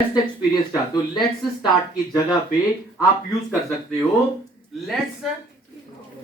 Best experience चाहते हो, let's start की जगह पे आप यूज कर सकते हो लेट्स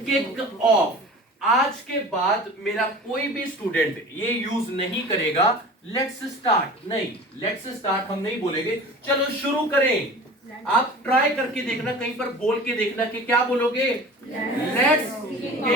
किक ऑफ। आज के बाद मेरा कोई भी स्टूडेंट ये यूज नहीं करेगा लेट्स स्टार्ट, नहीं, लेट्स स्टार्ट हम नहीं बोलेंगे, चलो शुरू करें। आप ट्राई करके देखना, कहीं पर बोल के देखना कि क्या बोलोगे, लेट्स किक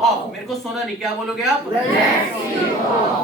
ऑफ। मेरे को सुना नहीं, क्या बोलोगे आप?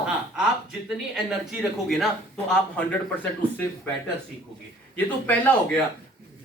हाँ, आप जितनी एनर्जी रखोगे ना तो आप 100% उससे बेटर सीखोगे। ये तो पहला हो गया,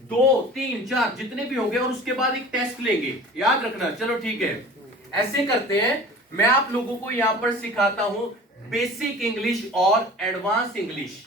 2 3 4 जितने भी होंगे और उसके बाद एक टेस्ट लेंगे, याद रखना। चलो ठीक है, ऐसे करते हैं, मैं आप लोगों को यहां पर सिखाता हूं बेसिक इंग्लिश और एडवांस इंग्लिश।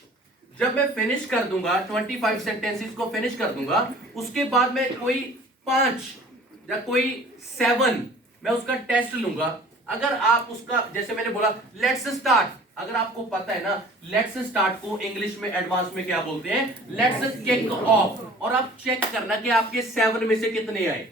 जब मैं फिनिश कर दूंगा 25 सेंटेंसेस को फिनिश कर दूंगा, उसके बाद मैं कोई 5 या कोई 7 मैं उसका टेस्ट लूंगा। अगर आप उसका, जैसे मैंने बोला लेट्स स्टार्ट, अगर आपको पता है ना लेट्स स्टार्ट को इंग्लिश में एडवांस में क्या बोलते हैं, लेट्स किक ऑफ। और आप चेक करना कि आपके 7 में से कितने आए।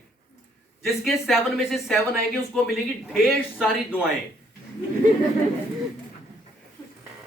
जिसके 7 में से 7 आएंगे उसको मिलेगी ढेर सारी दुआएं।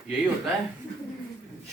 यही होता है।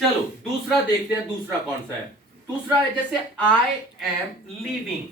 चलो दूसरा देखते हैं, दूसरा कौन सा है। दूसरा है जैसे आई एम लीविंग।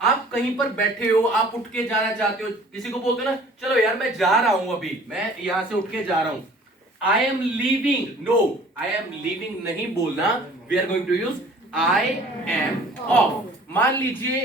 आप कहीं पर बैठे हो, आप उठ के जाना चाहते हो, किसी को बोलते हो ना चलो यार मैं जा रहा हूं, अभी मैं यहां से उठ के जा रहा हूं। I am leaving, no, I am leaving नहीं बोलना, we are going to use I am off. मान लीजिए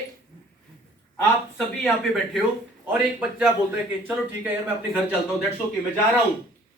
आप सभी यहां पे बैठे हो और एक बच्चा बोलता है कि चलो ठीक है यार मैं अपने घर चलता हूं, दैट्स ओके, मैं जा रहा हूं।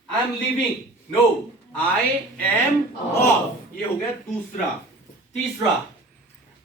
I am leaving, no, I am off. ये हो गया दूसरा। तीसरा,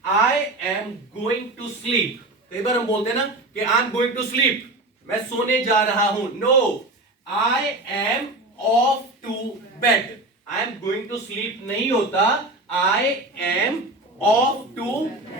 I am going to sleep. कई बार हम बोलते हैं ना कि I am going to sleep, मैं सोने जा रहा हूं। No, I am off to bed. I am going to sleep नहीं होता, I am off to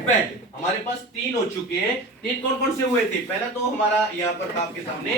bed. हमारे पास 3 हो चुके हैं। 3 कौन कौन से हुए थे? पहला तो हमारा यहां पर था आपके सामने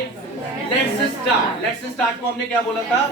लेट्स स्टार्ट। लेट्स स्टार्ट को हमने क्या बोला था?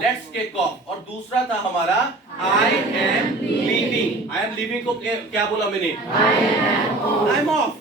Let's kick off. और दूसरा था हमारा आई am leaving. I am leaving को क्या बोला मैंने? आई एम ऑफ।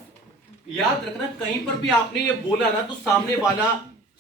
याद रखना, कहीं पर भी आपने ये बोला ना तो सामने वाला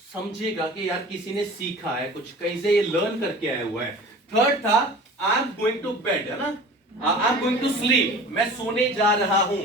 समझेगा कि यार किसी ने सीखा है कुछ, कहीं से ये लर्न करके आया हुआ है। थर्ड था I am going to bed, है ना, I am going to sleep, मैं सोने जा रहा हूं।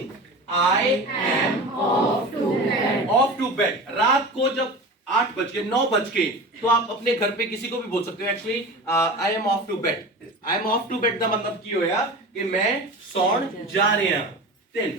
I am off to bed. रात को जब 8 बज के 9 बज के, तो आप अपने घर पे किसी को भी बोल सकते हो actually I am off to bed. I am off to bed का मतलब की होया कि मैं सौन जा रहा हूं। 10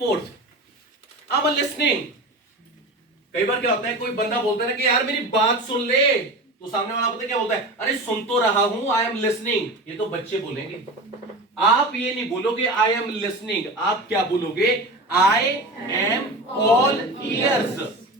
फोर्थ, आई एम लिसनिंग। कई बार क्या होता है, कोई बंदा बोलता है ना कि यार मेरी बात सुन ले, तो सामने वाला पता है क्या बोलता है, अरे सुन तो रहा हूं, आई एम लिसनिंग। ये तो बच्चे बोलेंगे। आप ये नहीं बोलोगे आई एम लिसनिंग, आप क्या बोलोगे? I am all years.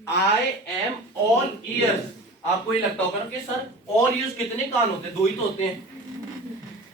I am all years. आपको ये लगता होगा ना कि सर ऑल ईयर्स कितने कान होते हैं? 2 ही तो होते हैं।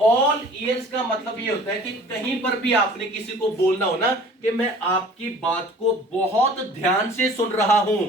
ऑल ईयर्स का मतलब ये होता है कि कहीं पर भी आपने किसी को बोलना हो ना कि मैं आपकी बात को बहुत ध्यान से सुन रहा हूं,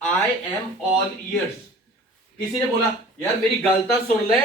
आई एम ऑल ईयर्स। किसी ने बोला यार मेरी गलता सुन ले,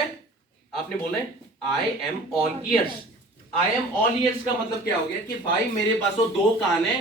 आपने बोला I am all years. I am all years का मतलब क्या हो गया कि भाई मेरे पास वो 2 कान है,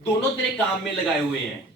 दोनों तेरे काम में लगाए हुए हैं,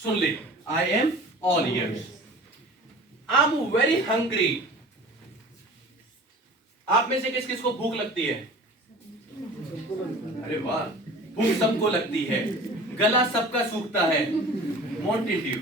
सुन ले, I am all years. I am very hungry. आप में से किस किस को भूख लगती है? अरे वाह, भूख सबको लगती है, गला सबका सूखता है, मोंटेन्यू।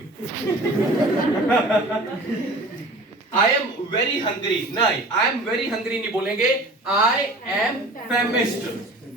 आई एम वेरी हंग्री, नहीं, आई एम वेरी हंग्री नहीं बोलेंगे, आई एम फेमिस्ड।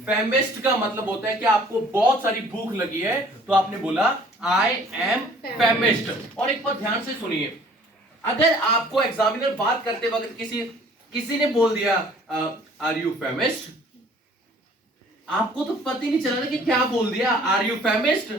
फेमिस्ड का मतलब होता है कि आपको बहुत सारी भूख लगी है, तो आपने बोला आई एम फेमिस्ड। और एक बार ध्यान से सुनिए, अगर आपको एग्जामिनर बात करते वक्त किसी ने बोल दिया आर यू फेमिस्ड, आपको तो पता ही नहीं चला ना कि क्या बोल दिया, आर यू फेमिस्ड?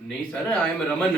नहीं सर, आई एम रमन।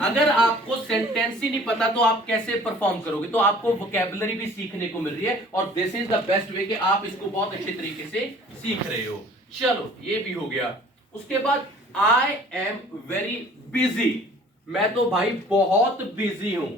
अगर आपको सेंटेंस ही नहीं पता तो आप कैसे परफॉर्म करोगे? तो आपको वोकैबुलरी भी सीखने को मिल रही है, और this is the best way कि आप इसको बहुत अच्छे तरीके से सीख रहे हो। चलो ये भी हो गया। उसके बाद आई एम वेरी बिजी। मैं तो भाई बहुत बिजी हूं।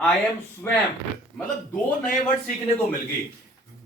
आई एम स्वैम्प्ड, मतलब 2 नए वर्ड सीखने को मिल गए।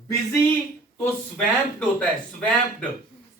बिजी तो स्वैम्प्ड होता है, स्वैम्प्ड।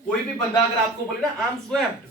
कोई भी बंदा अगर आपको बोले ना आई एम स्वैम्प्ड,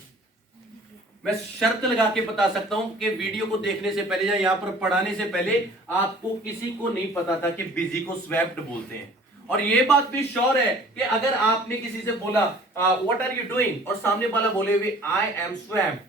मैं शर्त लगा के बता सकता हूं कि वीडियो को देखने से पहले या यहां पर पढ़ाने से पहले आपको किसी को नहीं पता था कि बिजी को स्वेप्ट बोलते हैं। और ये बात भी श्योर है कि अगर आपने किसी से बोला व्हाट आर यू डूइंग और सामने वाला बोले हुए आई एम स्वेप्ट,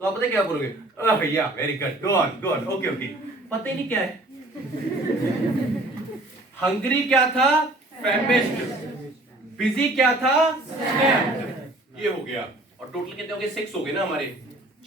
तो आप पता क्या बोलोगे? या very good, go on go on, okay okay. पता ही नहीं क्या है। हंग्री क्या था? फैमिस्ट। बिजी क्या था? स्वेप्ट। ये हो गया। और टोटल कितने हो गए? 6 हो गए ना हमारे।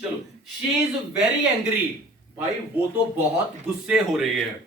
चलो, शी इज वेरी एंग्री। भाई वो तो बहुत गुस्से हो रही है।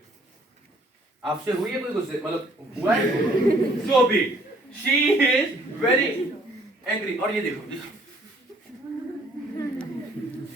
आपसे हुई है कोई गुस्से? मतलब हुआ है? जो भी, शी इज वेरी एंग्री। और ये देखो,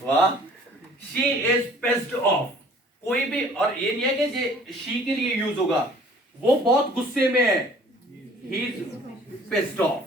वाह, शी इज पेस्ड ऑफ। कोई भी, और ये नहीं है कि जे शी के लिए यूज होगा, वो बहुत गुस्से में है, he is paced of.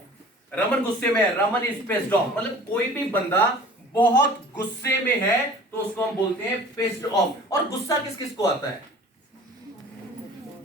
Raman गुस्से में है, रमन इज पेस्ड ऑफ। मतलब कोई भी बंदा बहुत गुस्से में है तो उसको हम बोलते हैं पेस्ड ऑफ। और गुस्सा किस किस को आता है?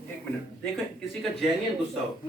एक मिनट देखो, किसी का जेन्युइन गुस्सा हो।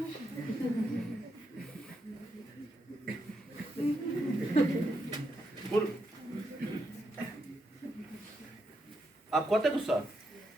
आपको आता है गुस्सा?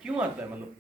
क्यों आता है? मतलब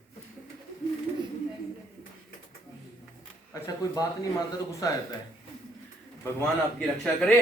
अच्छा, कोई बात नहीं मानता तो गुस्सा आता है। भगवान आपकी रक्षा करे।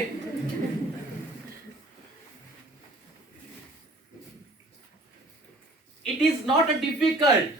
It is not difficult.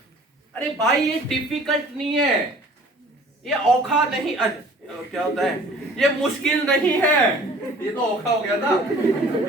अरे भाई ये डिफिकल्ट नहीं है, ये औखा नहीं, क्या होता है, ये मुश्किल नहीं है। ये तो औखा हो गया था।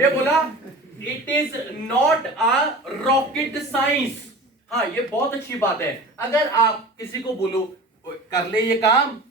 ये बोला it is not a rocket science. हाँ, ये बहुत अच्छी बात है। अगर आप किसी को बोलो कर ले ये काम,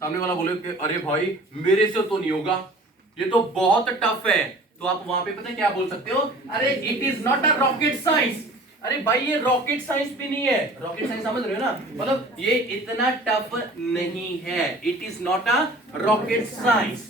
सामने वाला बोले कि अरे भाई मेरे से तो नहीं होगा, ये तो बहुत टफ है, तो आप वहां पे पता है क्या बोल सकते हो? अरे it is not a rocket science. अरे भाई ये रॉकेट साइंस भी नहीं है। रॉकेट साइंस समझ रहे हो ना? मतलब ये इतना टफ नहीं है। It is not a rocket science.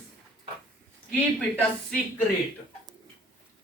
Keep it a secret.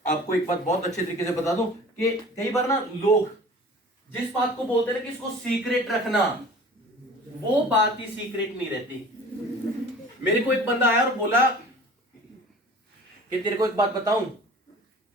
आपको एक बात बहुत अच्छे तरीके से बता दूं कि कई बार ना लोग जिस बात को बोलते हैं कि इसको सीक्रेट रखना, वो बात ही सीक्रेट नहीं रहती। मेरे को एक बंदा आया और बोला कि तेरे को एक बात बताऊं,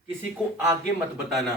किसी को आगे मत बताना।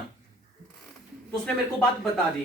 तो उसने मेरे को बात बता दी,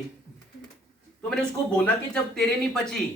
तो मैंने उसको बोला कि जब तेरे नहीं पची,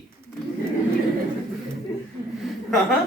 हाँ,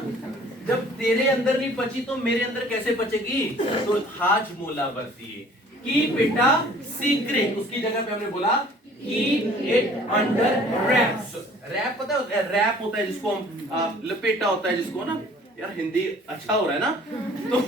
जब तेरे अंदर नहीं पची तो मेरे अंदर कैसे पचेगी? तो हाज मोला बरती की बेटा सीक्रेट, उसकी जगह पे हमने बोला keep it under wraps. Wrap पता है? रैप होता है जिसको हम लपेटा होता है जिसको ना, यार हिंदी अच्छा हो रहा है ना? तो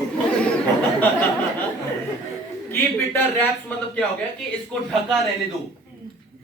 कीप इट रैप्स मतलब क्या हो गया कि इसको ढका रहने दो।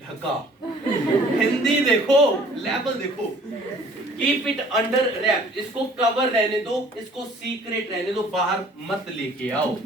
ढका, हिंदी देखो, लेवल देखो। कीप इट अंडर रैप, इसको कवर रहने दो, इसको सीक्रेट रहने दो, बाहर मत लेके आओ।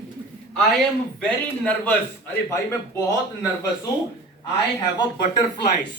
I am very nervous. अरे भाई मैं बहुत नर्वस हूं। I have a butterflies.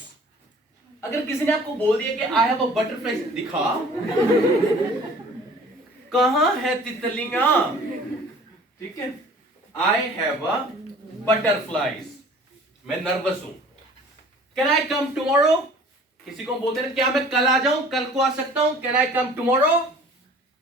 अगर किसी ने आपको बोल दिया कि आई हैव अ बटरफ्लाइज, दिखा कहां है तितलियां? ठीक है, आई हैव अ बटरफ्लाइज, मैं नर्वस हूं। Can I come tomorrow? किसी को बोलते हैं क्या मैं कल आ जाऊं, कल को आ सकता हूं? Can I come tomorrow?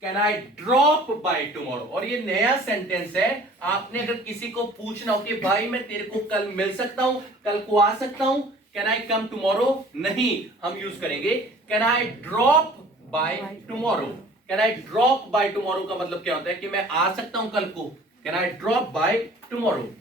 Can I drop by tomorrow? और ये नया सेंटेंस है। आपने अगर किसी को पूछना हो कि भाई मैं तेरे को कल मिल सकता हूं, कल को आ सकता हूं, कैन आई कम टुमारो? नहीं, हम यूज करेंगे can I drop by tomorrow. Can I drop by tomorrow का मतलब क्या होता है कि मैं आ सकता हूं कल को। Can I drop by tomorrow?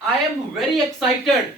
I am very excited.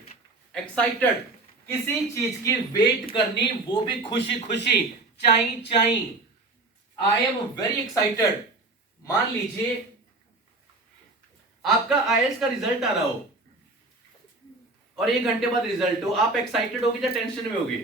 Excited, किसी चीज की वेट करनी, वो भी खुशी खुशी, चाई चाई। I am very excited. मान लीजिए आपका आईएएस का रिजल्ट आ रहा हो और 1 घंटे बाद रिजल्ट हो, आप एक्साइटेड होगी या टेंशन में होगी?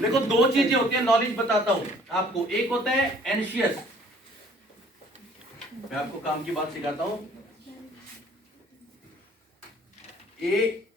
देखो, 2 चीजें होती है, नॉलेज बताता हूं आपको। एक होता है एंशियस, मैं आपको काम की बात सिखाता हूं।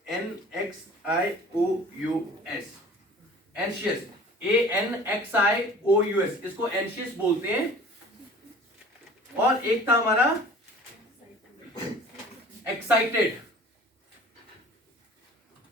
ANXIOUS, एंशियस, ANXIOUS, इसको एंशियस बोलते हैं। और एक था हमारा एक्साइटेड।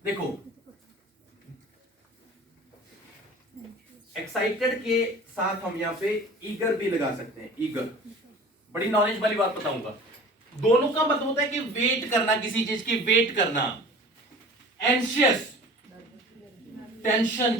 देखो, एक्साइटेड के साथ हम यहां पे ईगर भी लगा सकते हैं। ईगर, बड़ी नॉलेज वाली बात बताऊंगा। दोनों का मतलब होता है कि वेट करना, किसी चीज की वेट करना। एंशियस, टेंशन,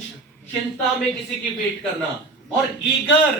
चिंता में किसी की वेट करना, और ईगर,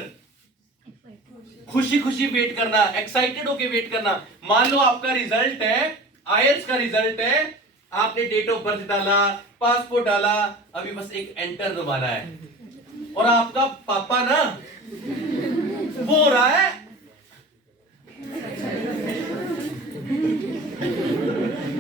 खुशी खुशी वेट करना, एक्साइटेड होके वेट करना। मान लो आपका रिजल्ट है, आईएलटीएस का रिजल्ट है, आपने डेट ऑफ बर्थ डाला, पासपोर्ट डाला, अभी बस एक एंटर दबाना है, और आपका पापा ना वो हो रहा है,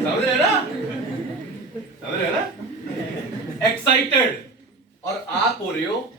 समझ रहे ना, समझ रहे ना, एक्साइटेड, और आप हो रहे हो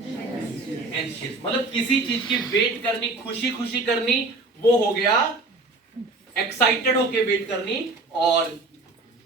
एंशियस। मतलब किसी चीज की वेट करनी, खुशी खुशी करनी, वो हो गया एक्साइटेड होके वेट करनी, और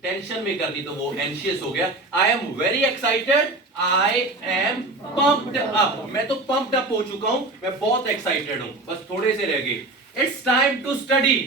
टेंशन में करनी तो वो एंशियस हो गया। I am very excited, I am pumped up, मैं तो पम्प्ड अप हो चुका हूं, मैं बहुत एक्साइटेड हूं, बस थोड़े से रह गए। इट्स टाइम टू स्टडी,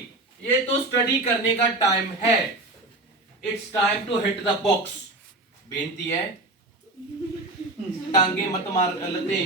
ये तो स्टडी करने का टाइम है। It's time to hit the books, बेनती है टांगे मत मार गलते,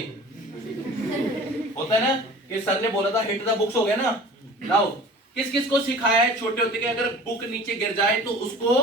होता है ना कि सर ने बोला था हिट द बुक्स, हो गया ना। लाओ, किस किस को सिखाया है छोटे होते कि अगर बुक नीचे गिर जाए तो उसको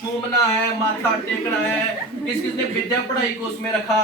चूमना है, माथा टेकना है? किस किस ने विद्या पढ़ाई को उसमें रखा,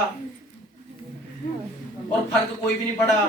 और फर्क कोई भी नहीं पड़ा।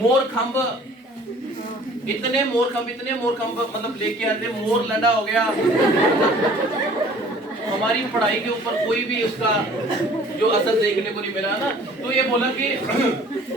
मोर खंभ, इतने मोर खंभ मतलब लेके आते, मोर लंडा हो गया। हमारी पढ़ाई के ऊपर कोई भी उसका जो असर देखने को नहीं मिला ना। तो ये बोला कि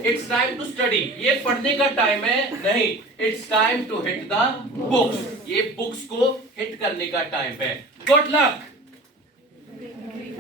इट्स टाइम टू स्टडी, ये पढ़ने का टाइम है नहीं, it's time to hit the books, ये बुक्स को हिट करने का टाइम है। Good luck.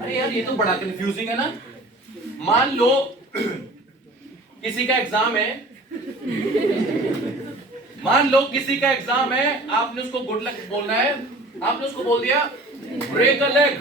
अरे यार ये तो बड़ा कंफ्यूजिंग है ना। मान लो किसी का एग्जाम है, मान लो किसी का एग्जाम है, आपने उसको गुड लक बोलना है, आपने उसको बोल दिया ब्रेक अ लेग,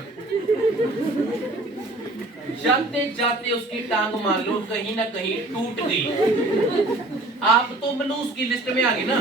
जाते जाते उसकी टांग मान लो कहीं ना कहीं टूट गई, आप तो मनुष्य की लिस्ट में आ गई ना।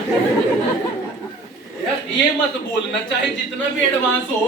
यार ये मत बोलना, चाहे जितना भी एडवांस हो,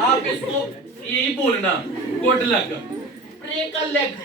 आप इसको यही बोलना good luck. Break a leg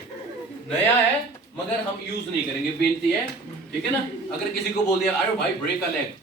नया है मगर हम यूज नहीं करेंगे, बेनती है, ठीक है ना। अगर किसी को बोल दिया अरे भाई break a leg,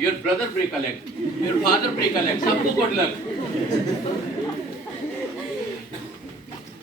your brother break a leg, your father break a leg, सबको गुड लक।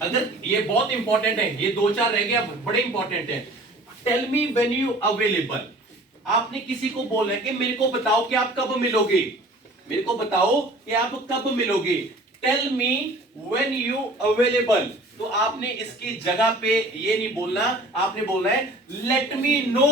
अगर ये बहुत इंपॉर्टेंट है, ये दो चार रह गए, अब बड़े इंपॉर्टेंट है। Tell me when you available, आपने किसी को बोला है कि मेरे को बताओ कि आप कब मिलोगे, मेरे को बताओ कि आप कब मिलोगे। Tell me when you available, तो आपने इसकी जगह पे ये नहीं बोलना, आपने बोलना है let me know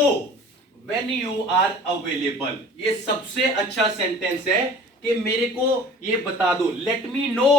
when you are available. ये सबसे अच्छा सेंटेंस है कि मेरे को ये बता दो, let me know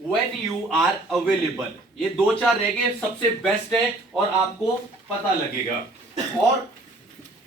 when you are available. ये दो चार रह गए, सबसे बेस्ट है और आपको पता लगेगा। और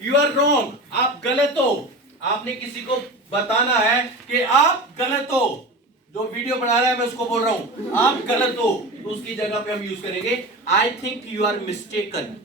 यू आर रॉन्ग, आप गलत हो, आपने किसी को बताना है कि आप गलत हो। जो वीडियो बना रहा है मैं उसको बोल रहा हूं आप गलत हो, तो उसकी जगह पे हम यूज करेंगे I think you are mistaken.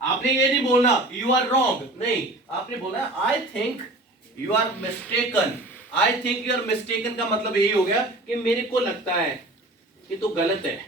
आपने ये नहीं बोलना यू आर रॉन्ग, नहीं, आपने बोलना I think you are mistaken. I think you are mistaken का मतलब यही हो गया कि मेरे को लगता है कि तू गलत है।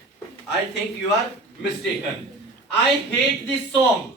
I think you are mistaken. I hate this song,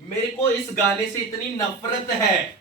मेरे को इस गाने से इतनी नफरत है।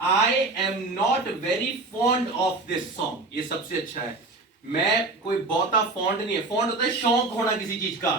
I am not very fond of this song, ये सबसे अच्छा है। मैं कोई बहुता फॉन्ड नहीं है, फॉन्ड होता है शौक होना किसी चीज का।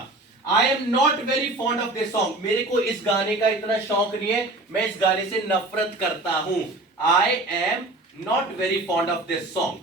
आई am not very fond of this song, मेरे को इस गाने का इतना शौक नहीं है, मैं इस गाने से नफरत करता हूं। I am not very fond of this song.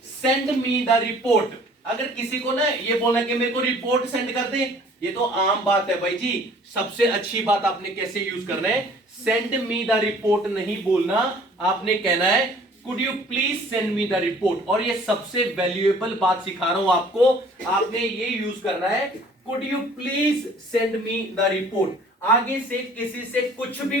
Send me the report, अगर किसी को ना ये बोलना कि मेरे को रिपोर्ट सेंड कर दे, ये तो आम बात है भाई जी। सबसे अच्छी बात आपने कैसे यूज करना है, सेंड मी द रिपोर्ट नहीं बोलना, आपने कहना है could you please send me the report. और ये सबसे वैल्यूएबल बात सिखा रहा हूं आपको, आपने ये यूज करना है could you please send me the report. आगे से किसी से कुछ भी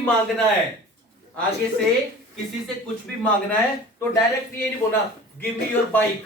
मांगना है, आगे से किसी से कुछ भी मांगना है तो डायरेक्ट ये नहीं बोलना give me your bike,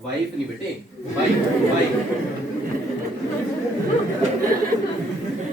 wife नहीं बेटे, बाइक बाइक।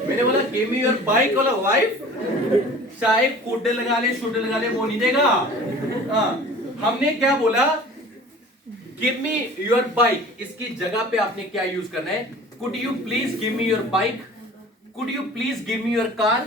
मैंने बोला गिव मी योर बाइक, बोला वाइफ, चाहे कोडे लगा ले शुड लगा ले वो नहीं देगा। हमने क्या बोला गिव मी योर बाइक, इसकी जगह पे आपने क्या यूज करना है could you please give me your bike, could you please give me your car,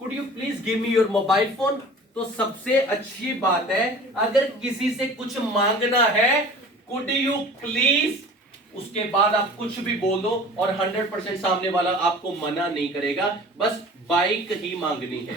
could you please give me your mobile phone. तो सबसे अच्छी बात है, अगर किसी से कुछ मांगना है, कुड यू प्लीज, उसके बाद आप कुछ भी बोल दो और 100% सामने वाला आपको मना नहीं करेगा, बस बाइक ही मांगनी है।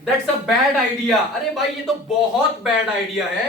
That's a bad idea. अरे भाई ये तो बहुत बैड आइडिया है।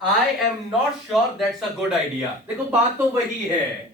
I am not sure that's a good idea. देखो बात तो वही है,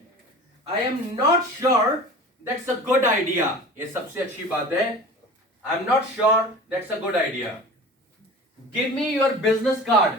I am not sure that's a good idea, ये सबसे अच्छी बात है। I am not sure that's a good idea. Give me your business card,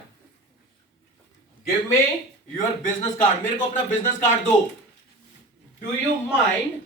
give me your business card, मेरे को अपना बिजनेस कार्ड दो। Do you mind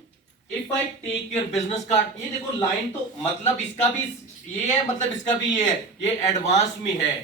if I take your business card. ये देखो लाइन तो मतलब इसका भी ये है, मतलब इसका भी ये है, ये एडवांस में है,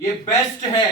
ये बेस्ट है।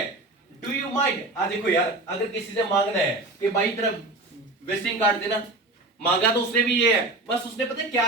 Do you mind. देखो यार, अगर किसी से मांगना है कि भाई तेरा विजिटिंग कार्ड देना, मांगा तो उसने भी ये है, बस उसने पता है क्या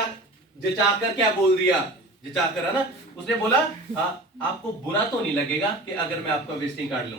जचाकर क्या बोल दिया, जचाकर है ना, उसने बोला हाँ आपको बुरा तो नहीं लगेगा कि अगर मैं आपका विजिटिंग कार्ड लूं।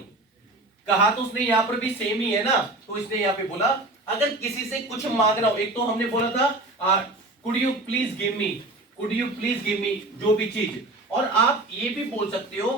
कहा तो उसने यहां पर भी सेम ही है ना, तो इसने यहां पे बोला अगर किसी से कुछ मांगना हो, एक तो हमने बोला था could you please give me, could you please give me जो भी चीज, और आप ये भी बोल सकते हो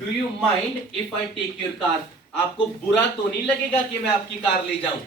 do you mind if I take your car. आपको बुरा तो नहीं लगेगा कि मैं आपकी कार ले जाऊं।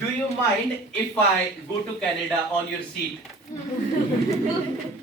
Do you mind if I go to Canada on your seat.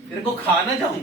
तेरे को खाना जाऊं,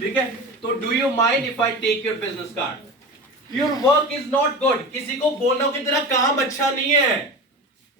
ठीक है। तो do you mind if I take your business card. Your work is not good, किसी को बोलना हो कि तेरा काम अच्छा नहीं है,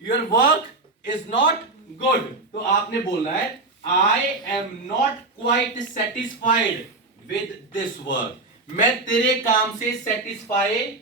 your work is not good, तो आपने बोलना है I am not quite satisfied with this work. मैं तेरे काम से सेटिस्फाइड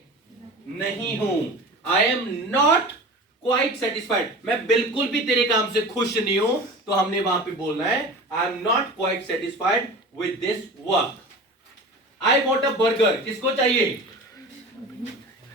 नहीं हूं। I am not quite satisfied, मैं बिल्कुल भी तेरे काम से खुश नहीं हूं, तो हमने वहां पे बोलना है I am not quite satisfied with this work. I want a burger, किसको चाहिए?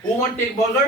Who want take burger?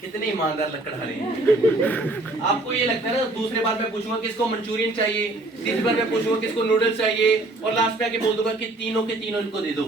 कितने ईमानदार लकड़हारे हैं। आपको ये लगता है ना, दूसरे बार मैं पूछूंगा किसको मंचूरियन चाहिए, तीसरी बार मैं पूछूंगा किसको नूडल्स चाहिए, और लास्ट में आके बोल दूंगा कि तीनों के तीनों इनको दे दो।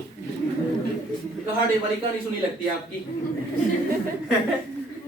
कहानी वाली कहानी सुनी लगती है आपकी।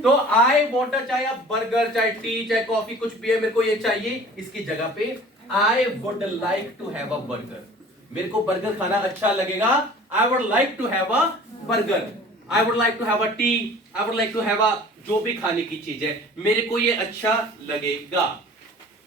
तो आई वॉन्ट, चाहे आप बर्गर, चाहे टी, चाहे कॉफी, कुछ भी है, मेरे को ये चाहिए, इसकी जगह पे I would like to have a burger. मेरे को बर्गर खाना अच्छा लगेगा, I would like to have a burger, I would like to have a tea, I would like to have a जो भी खाने की चीज है, मेरे को ये अच्छा लगेगा।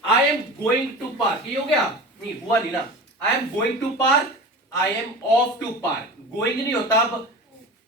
I am going to park, ये हो गया? नहीं हुआ नहीं ना। I am going to park, I am off to park, going नहीं होता अब,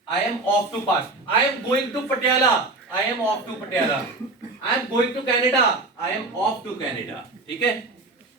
I am off to park. I am going to Patiala, I am off to Patiala. I am going to Canada, I am off to Canada. ठीक है,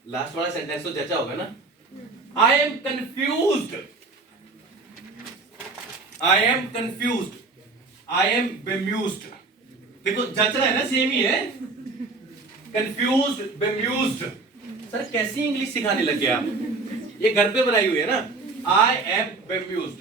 last वाला sentence तो जचा होगा ना। I am confused, I am confused, I am bemused। देखो जच रहा है ना, सेम ही है। confused, bemused। सर कैसी इंग्लिश सिखाने लग गया आप? ये घर पे बनाई हुई है ना। I am bemused,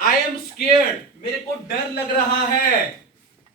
I am scared, मेरे को डर लग रहा है।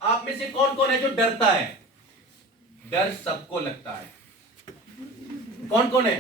आप में से कौन कौन है जो डरता है? डर सबको लगता है। कौन कौन है?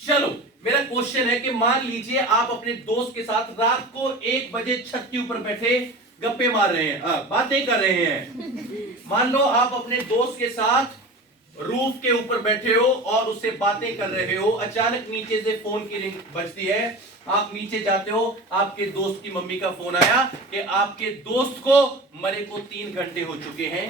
चलो मेरा क्वेश्चन है कि मान लीजिए आप अपने दोस्त के साथ रात को 1 बजे छत के ऊपर बैठे गप्पे मार रहे हैं, बातें कर रहे हैं। मान लो आप अपने दोस्त के साथ रूफ के ऊपर बैठे हो और उससे बातें कर रहे हो, अचानक नीचे से फोन की रिंग बजती है, आप नीचे जाते हो, आपके दोस्त की मम्मी का फोन आया कि आपके दोस्त को मरे को 3 घंटे हो चुके हैं।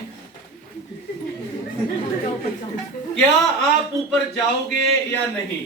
क्या आप ऊपर जाओगे या नहीं?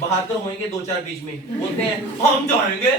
बहादुर होंगे 2-4 बीच में, बोलते हैं हम जाएंगे।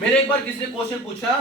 मेरे एक बार किसी ने क्वेश्चन पूछा,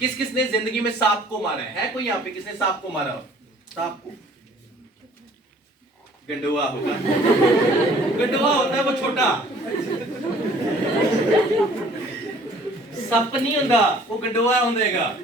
किस किसने जिंदगी में सांप को मारा है कोई यहाँ पे किसने सांप को मारा हो? सांप को? गंडुआ होगा। गंडुआ होता है वो छोटा, सप नहीं होता, वो गंडुआ होगा।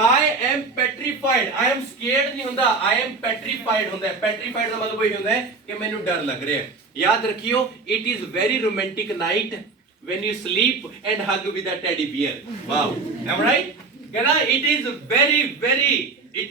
I am petrified, I am scared नहीं होता, I am petrified होता है। petrified का मतलब वही होता है कि मैंने डर लग रहा है। याद रखियो, it is very romantic night when you sleep and hug with a teddy bear। Wow, am I right? कहना it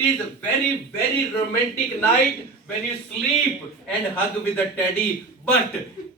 is very romantic night when you sleep and hug with a teddy, but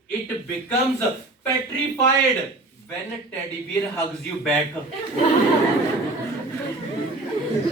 it becomes petrified when teddy bear hugs you back.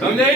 समझे?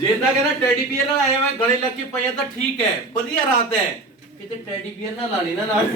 ਜਿੱਦਾਂ ਕਹਿੰਦਾ teddy beer ਨਾਲ ਆਇਆ ਮੈਂ ਗਲੇ ਲੱਗ ਕੇ ਪਿਆ ਤਾਂ ਠੀਕ ਹੈ, ਵਧੀਆ ਰਾਤ ਹੈ, ਕਿਤੇ ਟੈਡੀ ਬੀਅਰ ਨਾਲ ਲਾਣੀ ਨਾ ਨਾਲ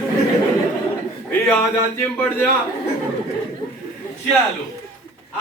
ਇਹ ਆ ਜਾ ਚਿੰਬੜ ਜਾ। चलो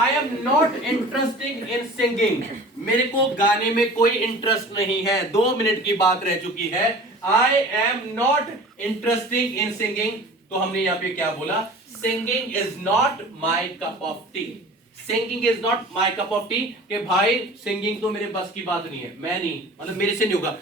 I am not interested in singing, मेरे को गाने में कोई इंटरेस्ट नहीं है। 2 मिनट की बात रह चुकी है। I am not interested in singing, तो हमने यहाँ पे क्या बोला? Singing is not my cup of tea. Singing is not my cup of tea कि भाई सिंगिंग तो मेरे बस की बात नहीं है, मैं नहीं, मतलब मेरे से नहीं होगा।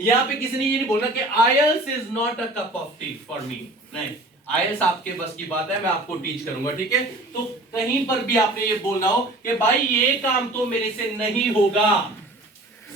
यहाँ पे किसी ने ये नहीं बोलना कि IELTS is not a cup of tea for me, नहीं, IELTS आपके बस की बात है, मैं आपको टीच करूंगा, ठीक है। तो कहीं पर भी आपने ये बोलना हो कि भाई ये काम तो मेरे से नहीं होगा।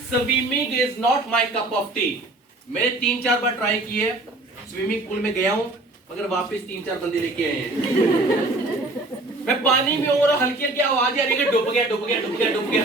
Swimming is not my cup of T. मैंने 3-4 बार ट्राई की है, स्विमिंग पूल में गया हूं, मगर वापस 3-4 बंदे लेके आए हैं। मैं पानी में और हल्की हल्की आवाज आ रही है, डूब गया डूब गया डूब गया डूब गया।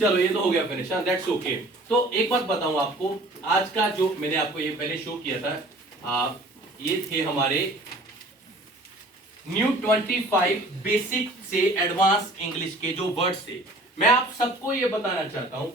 चलो ये तो हो गया फिनिश, दैट्स ओके। तो एक बात बताऊं आपको, आज का जो मैंने आपको ये पहले शो किया था, ये थे हमारे न्यू 25 बेसिक से एडवांस इंग्लिश के जो वर्ड्स थे। मैं आप सबको ये बताना चाहता हूं,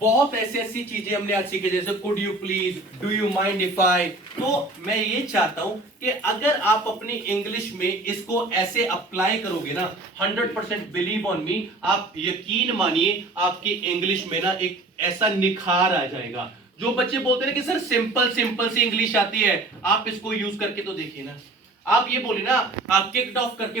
बहुत ऐसी चीजें हमने आज सीखी, जैसे could you please, do you mind if आई। तो मैं ये चाहता हूं कि अगर आप अपनी इंग्लिश में इसको ऐसे अप्लाई करोगे ना, 100% बिलीव ऑन मी, आप यकीन मानिए आपकी इंग्लिश में ना एक ऐसा निखार आ जाएगा। जो बच्चे बोलते हैं कि सर सिंपल सिंपल सी इंग्लिश आती है, आप इसको यूज करके तो देखिए ना। आप ये बोलिए ना, आप किक्ड ऑफ करके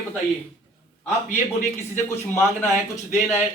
बताइए, आप ये बोलिए किसी से कुछ मांगना है, कुछ देना है,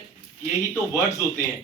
यही तो वर्ड्स होते हैं।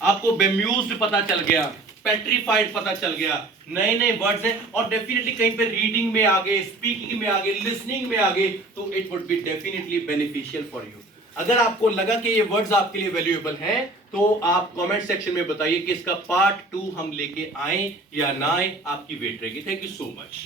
आपको बेम्यूज्ड पता चल गया, पेट्रीफाइड पता चल गया, नए नए वर्ड्स हैं, और डेफिनेटली कहीं पे रीडिंग में आगे, स्पीकिंग में आगे, लिसनिंग में आगे, तो it would be definitely beneficial for you. अगर आपको लगा कि ये वर्ड्स आपके लिए वैल्यूएबल हैं, तो आप कमेंट सेक्शन में बताइए कि इसका पार्ट 2 हम लेके आए या ना आए, आपकी वेट रहेगी। Thank you so much.